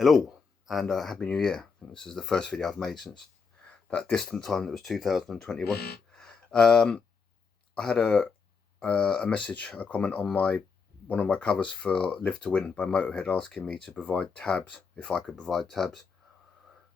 Hello and Happy New Year. I think this is the first video I've made since that distant time that was 2021. I had a message, a comment on one of my covers for Live to Win by Motörhead asking me to provide tabs, if I could provide tabs.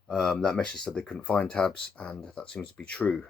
That message said they couldn't find tabs, and that seems to be true.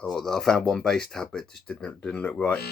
I found one bass tab, but it just didn't look right.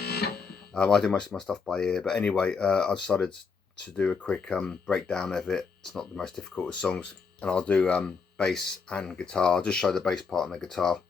I do most of my stuff by ear, but anyway, I decided to do a quick breakdown of it. It's not the most difficult of songs, and I'll do bass and guitar. I'll just show the bass part and the guitar,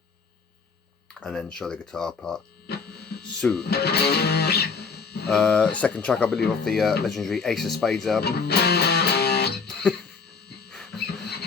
and then show the guitar part. So, second track, I believe, off the legendary Ace of Spades album.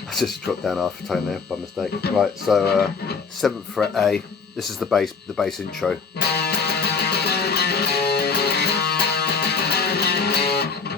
I just dropped down half a tone there by mistake. Right, so 7th fret A. This is the bass intro.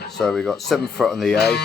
So we got 7th fret on the A,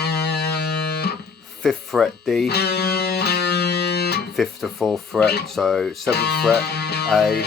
5th fret D, 5th to 4th fret, so 7th fret A,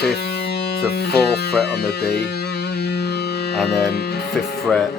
5th to 4th fret on the D, and then 5th fret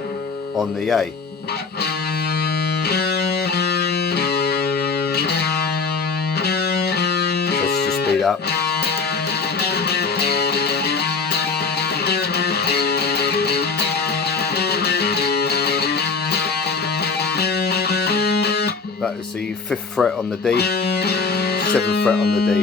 on the A. So let's just speed up. That is the 5th fret on the D, 7th fret on the D.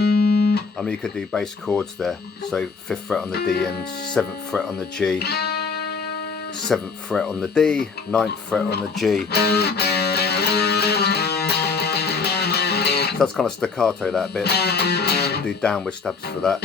I mean, you could do bass chords there. So 5th fret on the D and 7th fret on the G, 7th fret on the D, 9th fret on the G. So that's kind of staccato, that bit. You can do downward stabs for that.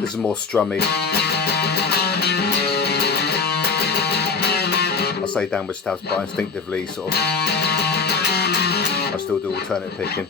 This is more strummy. I say downward stabs, but instinctively sort of I still do alternate picking.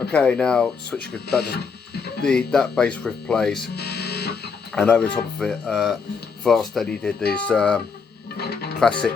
Okay, now switch. That bass riff plays, and over the top of it, Fast Eddie did these classic.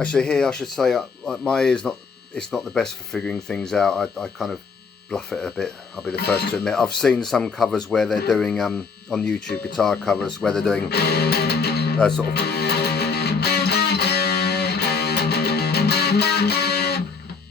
Actually, here I should say my ear's not. It's not the best for figuring things out. I kind of bluff it a bit, I'll be the first to admit. I've seen some covers where they're doing, on YouTube, guitar covers, where they're doing sort of...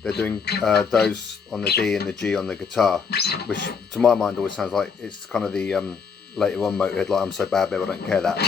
They're doing those on the D and the G on the guitar, which to my mind always sounds like it's kind of the later on Motörhead, like I'm so bad babe I don't care, that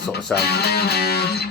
sort of sound.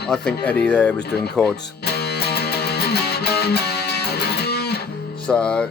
I think Eddie there was doing chords. So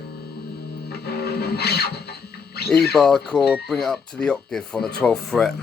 E bar chord, bring it up to the octave on the 12th fret,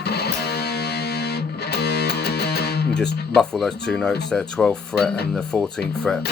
and just muffle those two notes there, 12th fret and the 14th fret,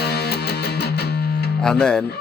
and then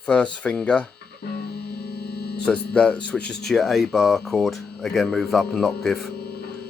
first finger, so that switches to your A bar chord, again moves up an octave,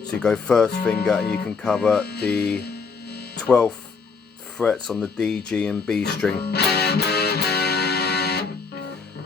so you go first finger and you can cover the 12th frets on the D, G and B string.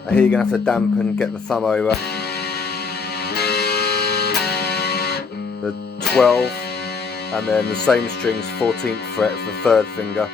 And here you're going to have to dampen, get the thumb over the 12th, and then the same strings, 14th fret for the 3rd finger.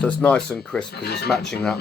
So it's nice and crisp because it's matching that.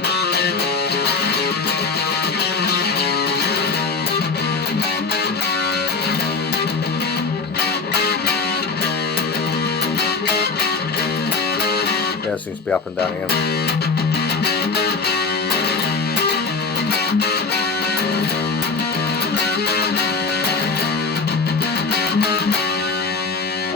Yeah, it seems to be up and down again.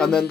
And then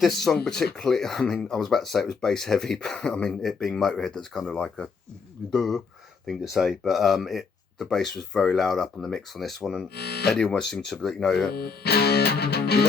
this song particularly, I mean, I was about to say it was bass heavy, but I mean, it being Motörhead, that's kind of like a duh thing to say, but the bass was very loud up on the mix on this one, and Eddie almost seemed to, you know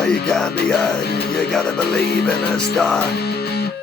you can't be you gotta believe in a star.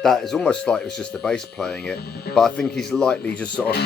That is almost like it was just the bass playing it, but I think he's lightly just sort of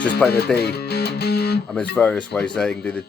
just playing the D. I mean, there's various ways there. You can do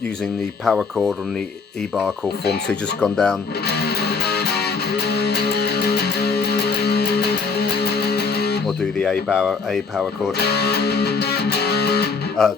using the power chord on the E bar chord form, so he's just gone down do the A power chord.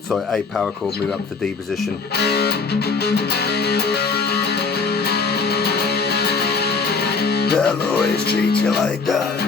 Sorry, A power chord, move up to D position. They'll always treat you like that.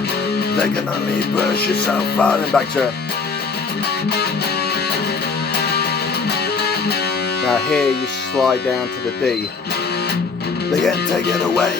They can only push yourself out and back to it. Now here you slide down to the D. They can't take it away.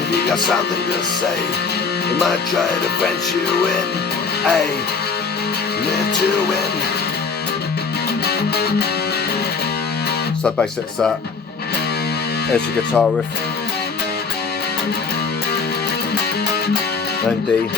If you got something to say, they might try to French you in. A, live to win. So basically it's that. There's your guitar riff. Then D.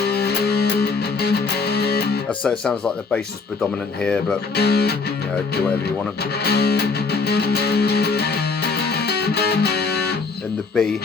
I'd say it sounds like the bass is predominant here, but you know, do whatever you want to. Then the B.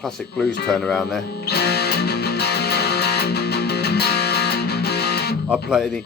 Classic blues turnaround there. I play the.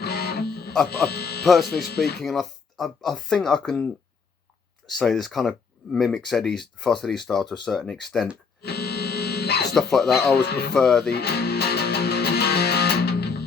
I personally speaking, and I think I can say this kind of mimics Eddie's Fast Eddie style to a certain extent. Stuff like that, I always prefer the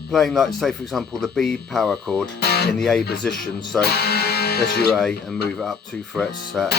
playing, like, say for example, the B power chord in the A position. So there's your A, and move it up 2 frets. It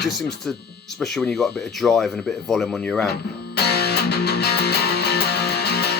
just seems to, especially when you've got a bit of drive and a bit of volume on your amp,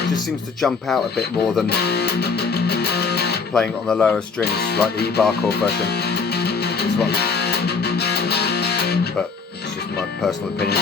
it just seems to jump out a bit more than playing it on the lower strings, like the E bar chord version. But it's just my personal opinion.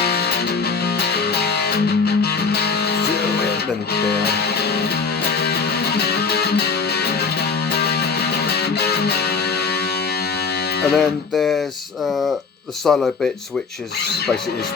And then there's the solo bits, which is basically just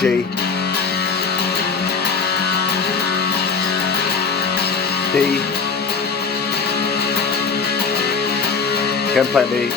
G, D, can play the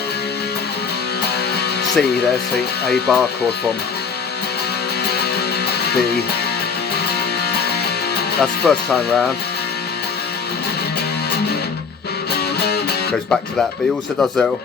C there, see A bar chord from D. That's the first time round. Goes back to that, but he also does that.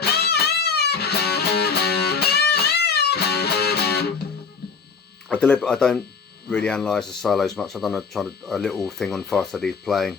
I don't really analyse the solos much. I've done a little thing on Fast Eddie's playing,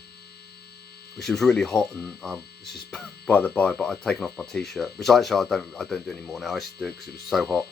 which was really hot, and this is by the by, but I'd taken off my t-shirt, which actually I don't do anymore now. I used to do it because it was so hot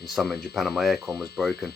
in summer in Japan, and my aircon was broken,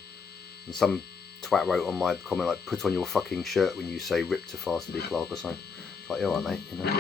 and some twat wrote on my comment like, "Put on your fucking shirt when you say rip to Fast Eddie Clarke" or something. It's like, yeah, alright mate, you know.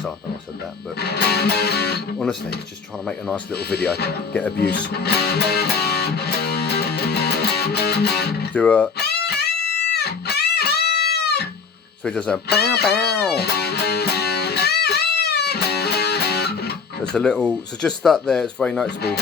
So I don't know I said that, but honestly, just trying to make a nice little video, get abuse. Do a, so he does a bow bow. There's a little, so just that there, it's very noticeable.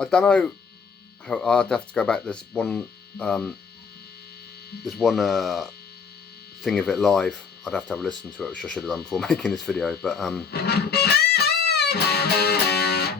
I don't know how, I'd have to go back. There's one thing of it live. I'd have to have a listen to it, which I should have done before making this video. But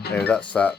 anyway, that's that.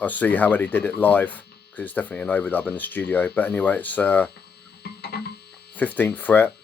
I'll see how Eddie did it live, because it's definitely an overdub in the studio. But anyway, it's 15th fret,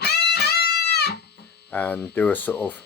and do a sort of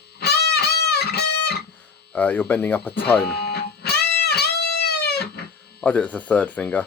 you're bending up a tone. I do it with the third finger.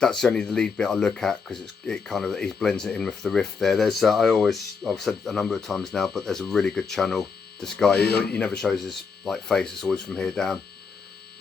That's only the lead bit I look at, because it kind of, he blends it in with the riff there. There's I've said a number of times now, but there's a really good channel. This guy, he never shows his like face. It's always from here down.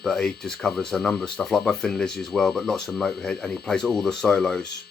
But he just covers a number of stuff, like by Thin Lizzy as well, but lots of Motörhead, and he plays all the solos.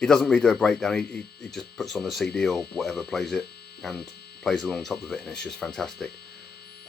He doesn't really do a breakdown, he just puts on the CD or whatever, plays it, and plays along top of it, and it's just fantastic.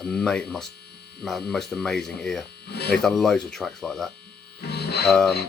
Most amazing ear. And he's done loads of tracks like that.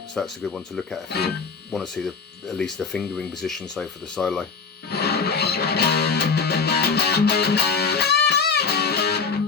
So that's a good one to look at if you want to see at least the fingering position, so for the solo.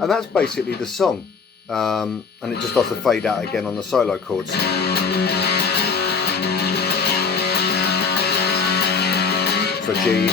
And that's basically the song. And it just does the fade out again on the solo chords. So G,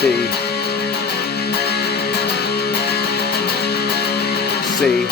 D, C,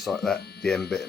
Just like that, the end bit.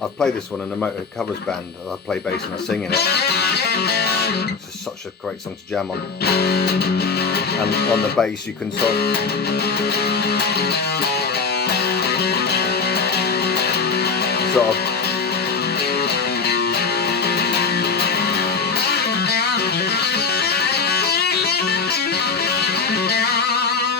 I've played this one in a Motörhead covers band. I play bass and I sing in it. It's just such a great song to jam on. And on the bass you can sort of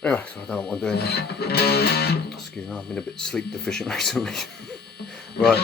yeah, so I don't know what I'm doing there. Excuse me, I've been a bit sleep deficient recently. Right.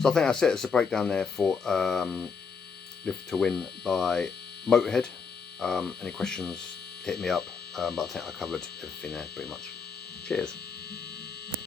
So I think that's it. It's a breakdown there for Live to Win by Motörhead. Any questions, hit me up. But I think I covered everything there pretty much. Cheers.